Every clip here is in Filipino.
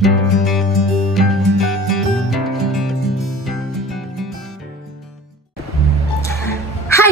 Hi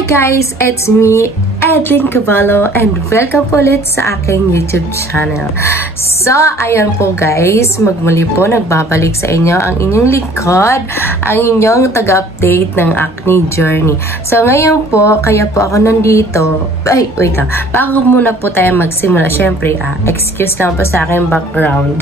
guys, it's me, Edlyn Cavallo, and welcome po ulit sa aking YouTube channel. So, ayan po guys, magmuli po nagbabalik sa inyo ang inyong lingkod, ang inyong taga-update ng acne journey. So, ngayon po, kaya po ako nandito. Ay, wait lang. Bago muna po tayo magsimula, syempre, excuse lang po sa aking background.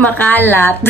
Makalat.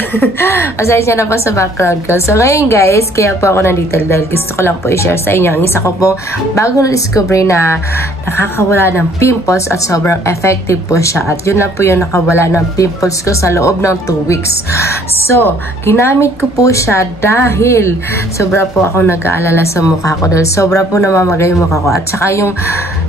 Pasensya na po sa background ko. So, ngayon guys, kaya po ako nandito dahil gusto ko lang po i-share sa inyo ang isa ko pong bago na-discover na nakakawala ng pimples at sobrang effective po siya. At yun lang po yung nakawala ng pimples ko sa loob ng 2 weeks. So, ginamit ko po siya dahil sobra po ako nag-aalala sa mukha ko dahil sobra po namamagay yung mukha ko. At saka yung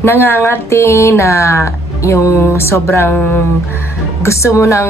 nangangati na yung sobrang gusto mo ng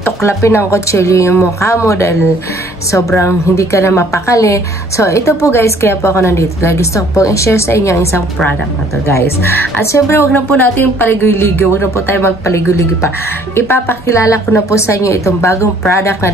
tuklapin ng kutsilyo yung mukha mo dahil sobrang hindi ka na mapakali. So, ito po guys, kaya po ako nandito. Dahil gusto ko po i-share sa inyo ang isang product na to guys. At syempre, huwag na po natin paligoy-ligoy. Huwag na po tayo magpaligoy-ligoy pa. Ipapakilala ko na po sa inyo itong bagong product na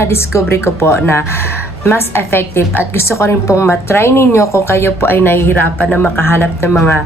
na-discover ko po na mas effective. At gusto ko rin pong matry ninyo kung kayo po ay nahihirapan na makahanap ng mga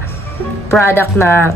product na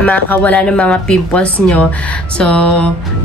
makakawala ng mga pimples nyo. So,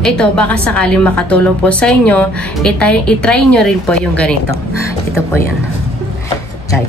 ito, baka sakaling makatulong po sa inyo, itry nyo rin po yung ganito. Ito po yan. Ay,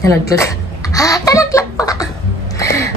nalaglag. Nalaglag pa.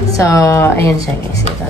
So, ayan siya guys. Ito.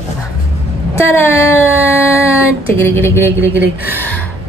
Taran! Tigilig.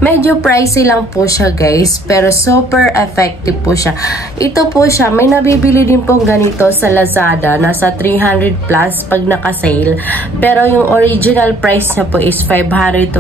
Medyo pricey lang po siya guys, pero super effective po siya. Ito po siya, may nabibili din pong ganito sa Lazada, nasa 300 plus pag naka-sale. Pero yung original price niya po is 500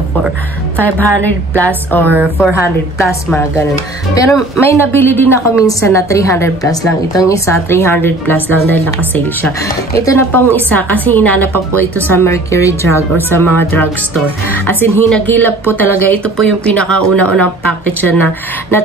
plus or 400 plus, mga ganun. Pero may nabili din ako minsan na 300 plus lang. Itong isa, 300 plus lang dahil naka-sale siya. Ito na pong isa, kasi hinanap pa po ito sa Mercury Drug or sa mga drugstore. As in, hinagilap po talaga. Ito po yung pinakauna-unang package na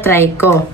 try ko.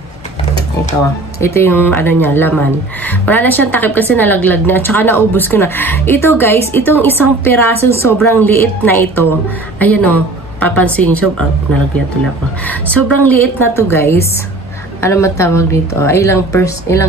Ito yung ano niya, laman. Wala na siyang takip kasi nalaglag na. Tsaka naubos ko na. Ito guys, itong isang pirasong sobrang liit na ito. Ayan o, papansin nyo. Nalagyan tuloy ako. Sobrang liit na to guys. Ano matawag dito? Ilang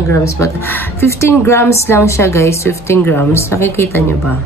grams ba? 15 grams lang siya guys. 15 grams. Nakikita nyo ba?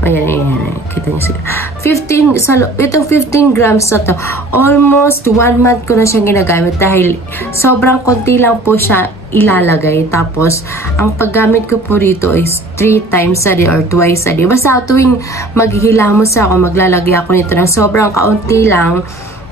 Ayan. Kita niyo sila. Itong 15 grams na to, almost 1 month ko na siyang ginagamit dahil sobrang konti lang po siya ilalagay. Tapos, ang paggamit ko po dito is 3 times a day or twice a day. Basta tuwing maghihilamos ako, maglalagay ako nito ng sobrang kaunti lang.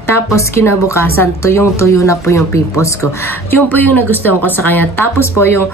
Tapos, kinabukasan, tuyong-tuyo na po yung pimples ko. Yung po yung nagustuhan ko sa kanya. Tapos po, yung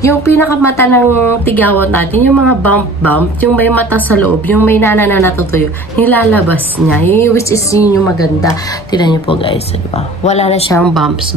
pinakamata ng tigawat natin, yung mga bump, yung may mata sa loob, yung may natutuyo, nilalabas niya. Which is yun yung maganda. Tignan niyo po guys, diba? Wala na siyang bumps.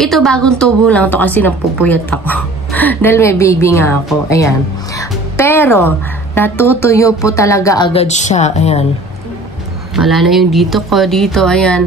Ito bagong tubo lang to kasi napupuyat ako. Dahil may baby nga ako. Ayan. Pero, natutuyo po talaga agad siya. Ayan. Wala na yung dito, ayan.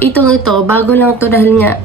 Ito, bago lang to dahil nga,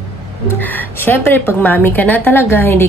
syempre, pag mami ka na talaga, hindi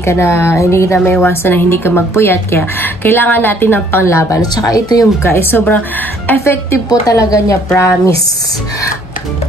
na may iwasan na hindi ka magpuyat. Kaya, kailangan natin ng panglaban. At saka ito yung guys, sobrang effective po talaga niya, promise.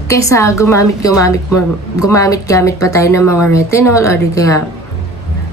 Kaysa gumamit pa tayo ng mga retinol or di kaya,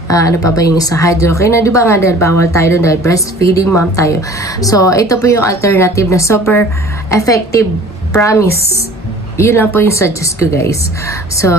ano pa ba yung isa, hydroquinone, di ba nga dahil bawal tayo dahil breastfeeding mom tayo. So, ito po yung alternative na super effective, promise. Yun lang po yung suggest ko guys. So,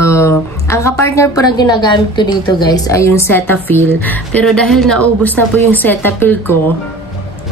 ang kapartner po na ginagamit ko dito guys ay yung Cetaphil. Pero dahil naubos na po yung Cetaphil ko,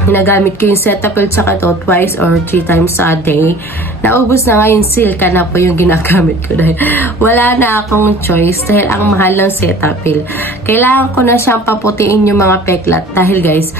ginagamit ko yung Cetaphil tsaka to twice or 3 times a day. Naubos na nga yung Silka na po yung ginagamit ko dahil wala na akong choice dahil ang mahal ng Cetaphil. Kailangan ko na siyang paputiin yung mga peklat dahil guys,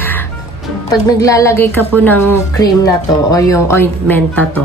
pag naglalagay ka po ng cream na to o yung ointment na to,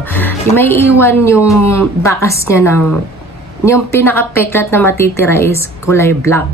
may iwan yung bakas niya ng yung pinaka-peklat na matitira is kulay black.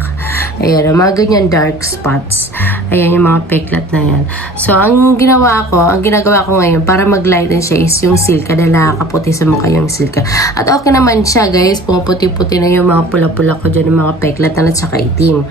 Ayan, mga ganyan dark spots. Ayan, yung mga peklat na yan. So, ang ginagawa ko ngayon para mag-lighten siya is yung Silka dahil nakakaputi sa mukha yung Silka. At okay naman siya, guys. Pumuputi-puti na yung mga pula-pula ko dyan, yung mga peklat na at saka itim.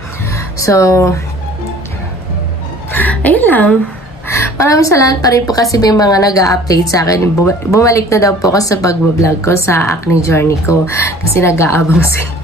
So, ayun lang. Maraming salamat pa rin po kasi may mga nag-a-update sa akin. Bumalik na daw po ako sa pag-vlog ko sa acne journey ko kasi nag-aabang sila.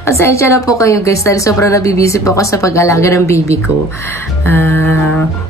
Pasensya na po kayo guys dahil sobrang nabibisi po ako sa pag-alaga ng baby ko.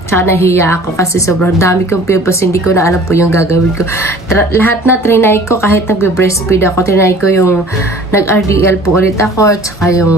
Tsaka nahiya ako kasi sobrang dami kong pimples, hindi ko na alam po yung gagawin ko. Lahat na trinay ko, kahit nagbe-breastfeed ako, trinay ko yung nag-RDL po ulit ako, tsaka yung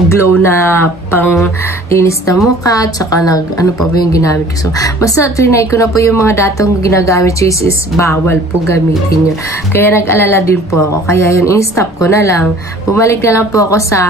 glow na pang linis na mukha, tsaka ano pa ba yung ginamit ko. So, basta trinay ko na po yung mga datong ginagamit, which is bawal po gamitin yun. Kaya nag-alala din po ako. Kaya yun, in-stop ko na lang. Bumalik na lang po ako sa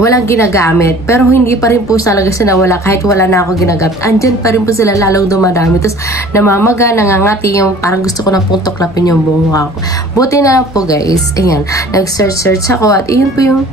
walang ginagamit. Pero hindi pa rin po talaga sila nawala kahit wala na ako ginagamit. Andyan pa rin po sila lalong dumadami. Tapos namamaga, nangangati yung parang gusto ko na pong tuklapin yung buong mukha ko. Buti na lang po guys. Ayan, nag-search ako at iyon po yung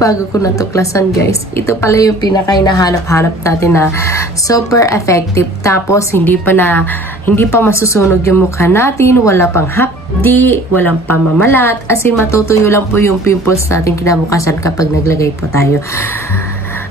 bago ko natuklasan guys. Ito pala yung pinaka-hinahanap-hanap natin na super effective. Tapos hindi pa masusunog yung mukha natin, wala pang hapdi, walang pamamalat, as in matutuyo lang po yung pimples natin kinabukasan kapag naglagay po tayo.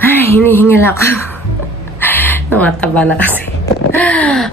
Ay, hinihingal ako. Namataba na kasi.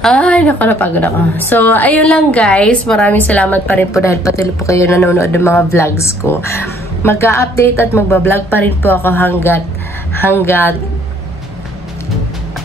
Ay, naku, napagod ako. So, ayun lang guys. Maraming salamat pa rin po dahil patuloy po kayo nanonood ng mga vlogs ko. Mag-a-update at magbablog pa rin po ako hanggat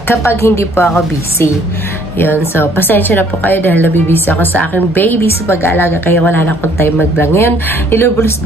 kapag hindi po ako busy. Yun, so, pasensya na po kayo dahil nabibisi ako sa aking baby sa pag-aalaga kaya wala na akong time mag-vlog. Ngayon,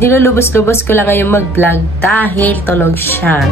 nilulubos-lubos ko lang ngayon mag-vlog dahil tulog siya.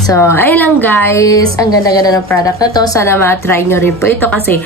So, ayun lang guys. Ang ganda-ganda ng product na to. Sana ma-try nyo rin po ito kasi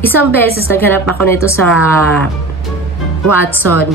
isang beses naghanap ako nito sa Watson.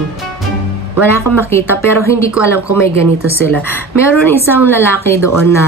Wala akong makita pero hindi ko alam kung may ganito sila. Meron isang lalaki doon na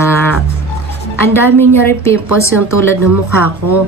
ang dami niya rin pimples yung tulad ng mukha ko.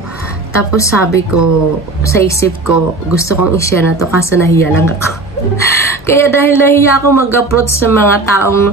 Tapos sabi ko, sa isip ko, gusto kong i-share na to kasi nahiya lang ako. Kaya dahil nahiya ako mag-approach sa mga taong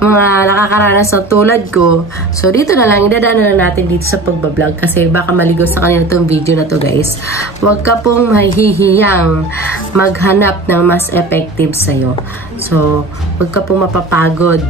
mga nakakaranas ng tulad ko. So, dito na lang, idadaan na lang natin dito sa pagbablog kasi baka maligaw sa kanila itong video na to guys. Huwag ka pong mahihiyang maghanap ng mas effective sa'yo. So, huwag ka pong mapapagod.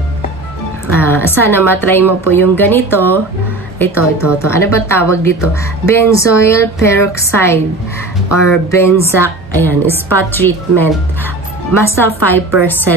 Sana matry mo po yung ganito. Ito. Ano ba tawag dito? Benzoyl peroxide or Benzac. Ayan, spot treatment. Basta 5%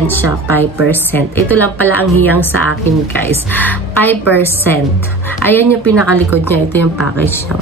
siya, 5%. Ito lang pala ang hiyang sa akin, guys. 5%. Ayan yung pinakalikod niya. Ito yung package niya.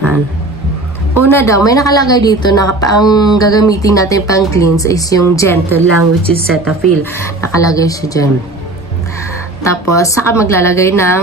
Ayan. Una daw, may nakalagay dito na ang gagamitin natin pang cleanse is yung gentle lang, which is Cetaphil. Nakalagay siya dyan. Tapos, saka maglalagay ng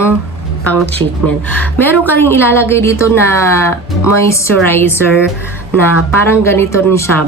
pang treatment. Meron ka rin ilalagay dito na moisturizer na parang ganito rin siya.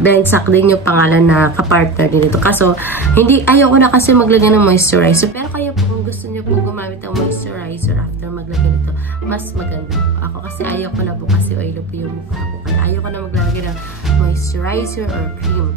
Benzac din yung pangalan na kapartner din ito. Kaso, ayoko na kasi maglagay ng moisturizer. Pero kayo po, kung gusto niyo po gumamit ng moisturizer after maglagay nito, mas maganda po. Ako kasi ayoko na po kasi oily po yung mukha ko. Kaya ayoko na maglagay ng moisturizer or cream.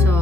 So,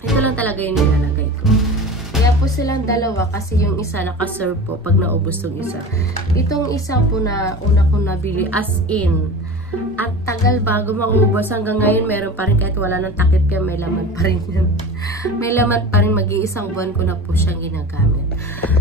ito lang talaga yung nilalagay ko. Kaya po silang dalawa kasi yung isa nakaserve po pag naubos yung isa. Itong isa po na una kong nabili as in. At tagal bago maubos. Hanggang ngayon meron pa rin kahit wala ng takip yan, may laman pa rin yan. May laman pa rin, mag-iisang buwan ko na po siyang ginagamit.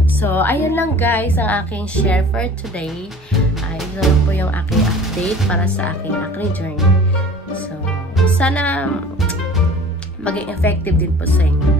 So, ayun lang guys ang aking share for today. Ito lang po yung aking update para sa aking acne journey. So, sana maging effective din po sa inyo.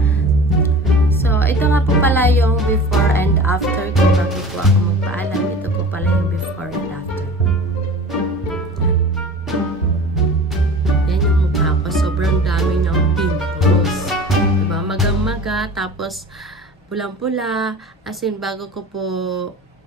So, ito nga po pala yung before and after ko. Bakit po ako magpaalam? Ito po pala yung before and after. Yan yung mukha ko. Sobrang dami ng pimples. Diba? Magang-maga. Tapos, pulang-pula. As in, bago ko po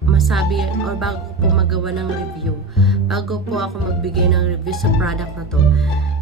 masabi or bago ko po magawa ng review. Bago po ako magbigay ng review sa product na to.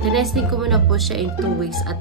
Tinesting ko muna po siya in 2 weeks at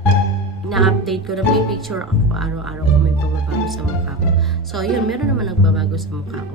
na-update ko, na-picture ako araw-araw kung may pagbabago sa mukha ko. So, yun, meron naman nagbabago sa mukha ko.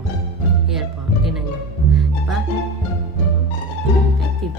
Ayan po, tinan nyo. Diba? Effective.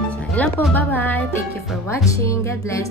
So, ilan po, bye-bye. Thank you for watching. God bless.